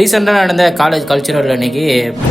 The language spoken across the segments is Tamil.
ரீசெண்டாக நடந்த காலேஜ் கல்ச்சுரல் அன்னைக்கு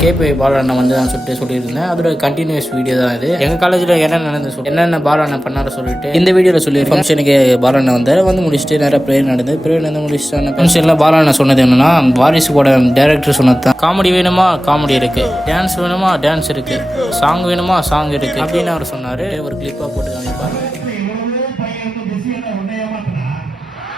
கேபி பாலண்ணன் வந்து நான் சொல்லியிருந்தேன். அதோட கண்டினியூஸ் வீடியோ தான் இது. எங்கள் காலேஜில் என்ன நடந்து என்னென்ன பாலண்ணன் பண்ணார சொல்லிட்டு இந்த வீடியோவில் சொல்லியிருக்கேன். ஃபங்க்ஷனுக்கு பாலண்ணன் வந்தார். வந்து முடிச்சுட்டு நிறைய ப்ரேயர் நடந்தது. ப்ரேயர் நடந்து முடிச்சுட்டு ஃபங்க்ஷனில் பாலண்ணன் சொன்னது என்னன்னா, வாரிசு கூட டைரக்டர் சொன்னது தான், காமெடி வேணுமா காமெடி இருக்கு, டான்ஸ் வேணுமா டான்ஸ் இருக்கு, சாங் வேணுமா சாங் இருக்கு அப்படின்னு அவர் சொன்னார். ஒரு கிளிப்பாக போட்டு காமிப்பாரு.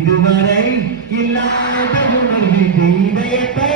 இதுவரை இல்லாத இதயத்தை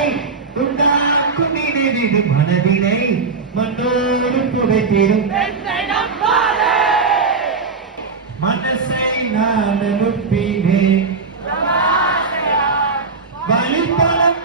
உண்டாக்கும் இது மனதினை மற்றொரு புதைத்திடும் மனசை நான் அனுப்பினேன் வழிபலம்.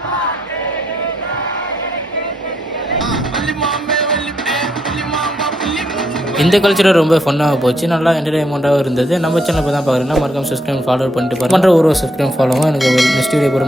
இந்த கல்ச்சர் ரொம்ப ஃபன்னாக போச்சு, நல்லா என்டர்டைன்மெண்ட்டாகவும் இருந்தது. நம்ம சேனல் இப்போ தான் பார்க்குறேன்னா மறக்காம சப்ஸ்கிரைப் ஃபாலோ பண்ணிட்டு பாருங்க. பண்ணுற ஒரு சப்ஸ்கிரைப் ஃபாலோவும் எனக்கு நெக்ஸ்ட் வீடியோ போடும்போது